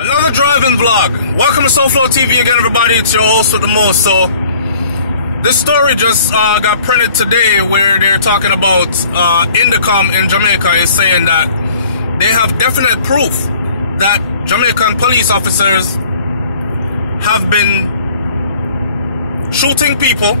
Another driving vlog. Welcome to SouFLoTV again, everybody. It's your host with the most. So, this story just got printed today where they're talking about Indicom in Jamaica is saying that they have definite proof that Jamaican police officers have been shooting people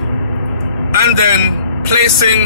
and then placing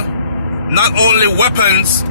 not only weapons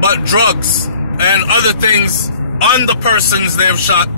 but drugs and other things on the persons they've shot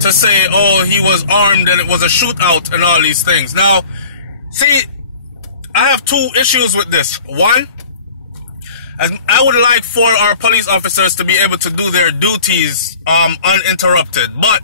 to say, oh, he was armed and it was a shootout and all these things. Now, see, I have two issues with this. One, I would like for our police officers to be able to do their duties uninterrupted. But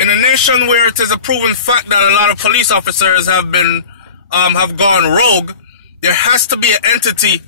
in a nation where it is a proven fact that a lot of police officers have been have gone rogue, there has to be an entity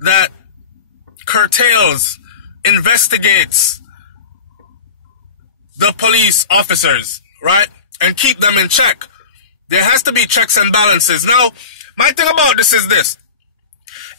that curtails, investigates the police officers, right? And keep them in check. There has to be checks and balances. Now, my thing about this is this.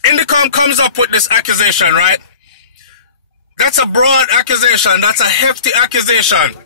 Indicom comes up with this accusation, right? That's a broad accusation. That's a hefty accusation.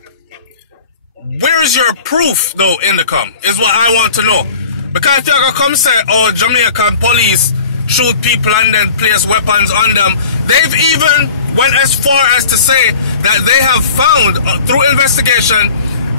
Where is your proof, though, Indicom, is what I want to know. Because if you're going to come say, oh, Jamaican police shoot people and then place weapons on them, they've even went as far as to say that they have found, through investigation,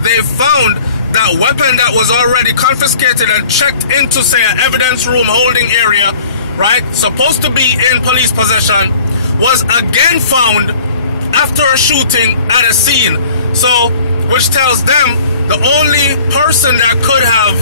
they've found that weapon that was already confiscated and checked into, say, an evidence room holding area, right, supposed to be in police possession, was again found after a shooting at a scene. So, which tells them the only person that could have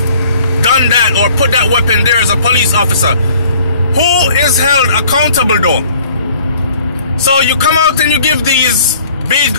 done that or put that weapon there is a police officer. Who is held accountable, though? So you come out and you give these big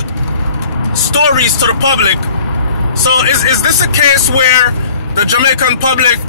stories to the public. So is this a case where the Jamaican public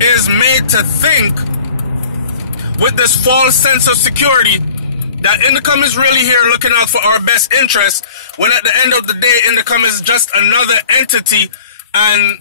is made to think with this false sense of security that Indicom is really here looking out for our best interests, when at the end of the day Indicom is just another entity and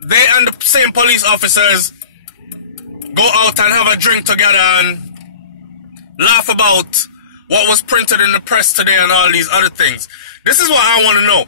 they and the same police officers go out and have a drink together and laugh about what was printed in the press today and all these other things? This is what I want to know.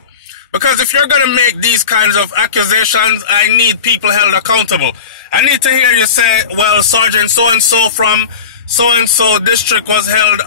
Because if you're going to make these kinds of accusations, I need people held accountable. I need to hear you say, well, Sergeant so-and-so from so-and-so district was held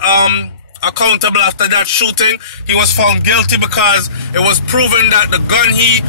accountable after that shooting. He was found guilty because it was proven that the gun he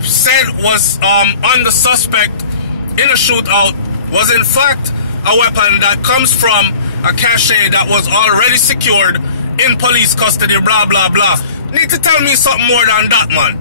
said was on the suspect in a shootout was in fact a weapon that comes from a cache that was already secured in police custody, blah, blah, blah. Need to tell me something more than that, man.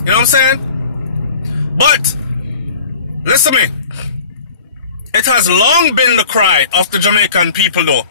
You know what I'm saying? But, listen to me. It has long been the cry of the Jamaican people, though.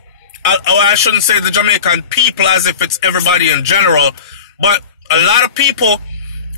I shouldn't say the Jamaican people as if it's everybody in general, but a lot of people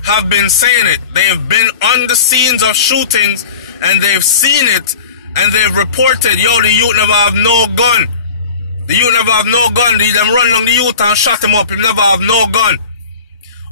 have been saying it. They've been on the scenes of shootings and they've seen it and they've reported, yo, the youth never have no gun. The youth never have no gun. They them run along the youth and shot him up. He never have no gun.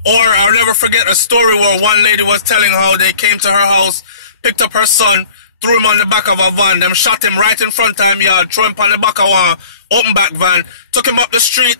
Or I'll never forget a story where one lady was telling how they came to her house, picked up her son, threw him on the back of a van, them shot him right in front of him yard, threw him on the back of one open back van, took him up the street.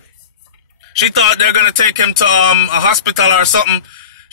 She thought they're going to take him to a hospital or something.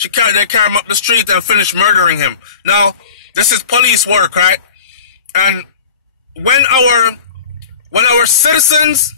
They carried him up the street and finished murdering him. Now, this is police work, right? And when our citizens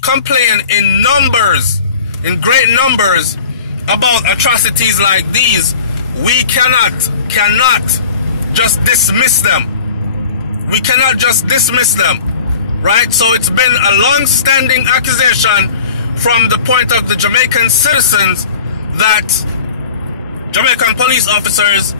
complain in numbers, in great numbers, about atrocities like these, we cannot just dismiss them. We cannot just dismiss them, right? So it's been a long-standing accusation from the point of the Jamaican citizens that Jamaican police officers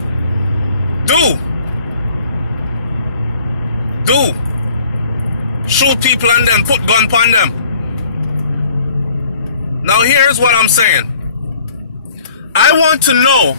do shoot people and then put gun upon them. Now here's what I'm saying. I want to know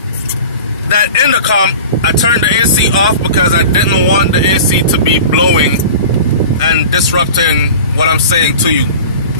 that Indicom, I turned the AC off because I didn't want the AC to be blowing and disrupting what I'm saying to you.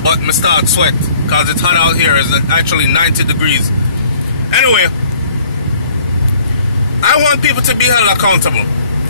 But me start sweat because it's hot out here. It's actually 90 degrees. Anyway, I want people to be held accountable.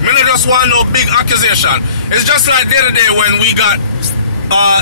I don't just want no big accusation. It's just like the other day when we got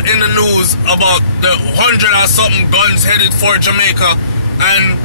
in the news about the 100 or something guns headed for Jamaica, and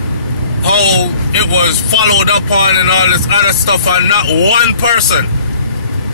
how it was followed up on and all this other stuff, and not one person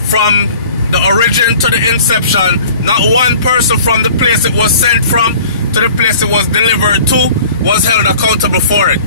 from the origin to the inception, not one person from the place it was sent from to the place it was delivered to was held accountable for it.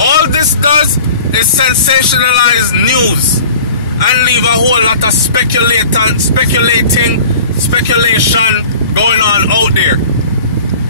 All this does is sensationalize news and leave a whole lot of speculation going on out there.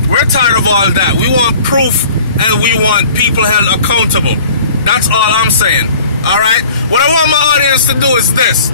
We're tired of all that. We want proof and we want people held accountable. That's all I'm saying. Alright? What I want my audience to do is this.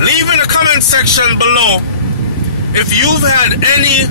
Leave in the comment section below if you've had any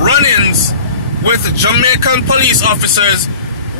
run-ins with Jamaican police officers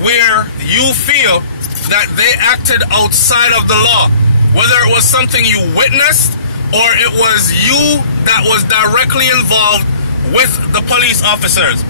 where you feel that they acted outside of the law. Whether it was something you witnessed or it was you that was directly involved with the police officers.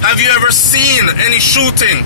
Have you ever seen any shooting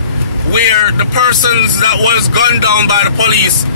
where the persons that was gunned down by the police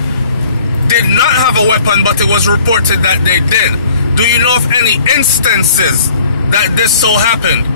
did not have a weapon, but it was reported that they did? Do you know of any instances that this so happened?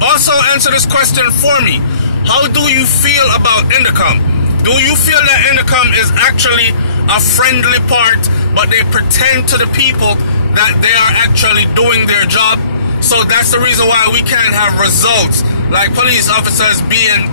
Also answer this question for me. How do you feel about Indicom? Do you feel that Indicom is actually a friendly part, but they pretend to the people that they are actually doing their job? So that's the reason why we can't have results like police officers being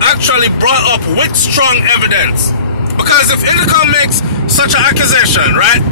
actually brought up with strong evidence. Because if Indicom makes such an accusation, right,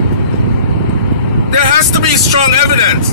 there has to be strong evidence.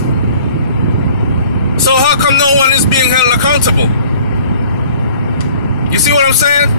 So how come no one is being held accountable? You see what I'm saying?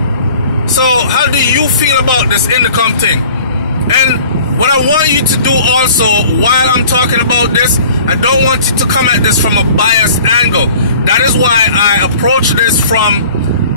So how do you feel about this Indicom thing? And what I want you to do also while I'm talking about this, I don't want you to come at this from a biased angle. That is why I approach this from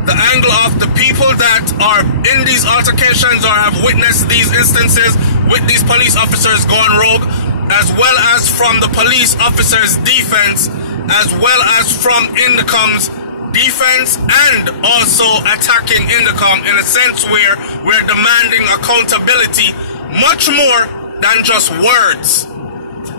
the angle of the people that are in these altercations or have witnessed these instances with these police officers going rogue, as well as from the police officers' defense, as well as from Indicom's defense, and also attacking Indicom in a sense where we're demanding accountability much more than just words.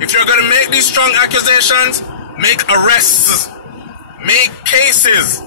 If you're going to make these strong accusations, make arrests, make cases,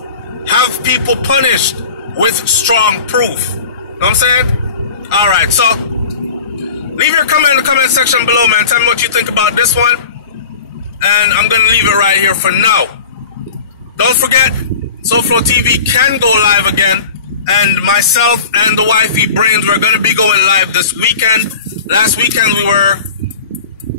have people punished with strong proof. Know what I'm saying? Alright, so leave your comment in the comment section below, man. Tell me what you think about this one. And I'm going to leave it right here for now. Don't forget, SouFLoTV can go live again. And myself and the wifey Brains, we're going to be going live this weekend. Last weekend we were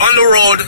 on the road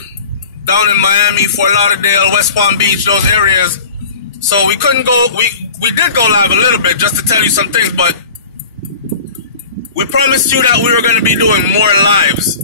down in Miami, Fort Lauderdale, West Palm Beach, those areas. So we couldn't go, we did go live a little bit just to tell you some things, but we promised you that we were going to be doing more lives.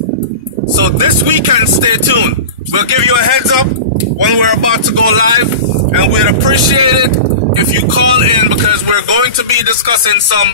So this weekend, stay tuned. We'll give you a heads up when we're about to go live, and we'd appreciate it if you call in, because we're going to be discussing some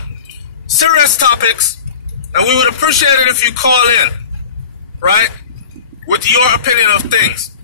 serious topics, and we would appreciate it if you call in, right, with your opinion of things.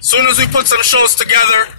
Soon as we put some shows together,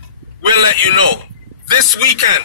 we'll let you know. This weekend,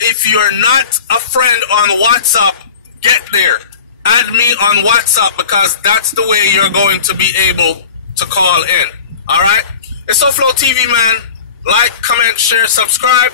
if you're not a friend on WhatsApp, get there. Add me on WhatsApp, because that's the way you're going to be able to call in. Alright? It's SouFLoTV, man. Like, comment, share, subscribe.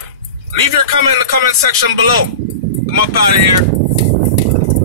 Leave your comment in the comment section below. I'm up out of here.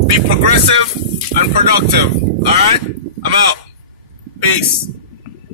Be progressive and productive. Alright? I'm out. Peace.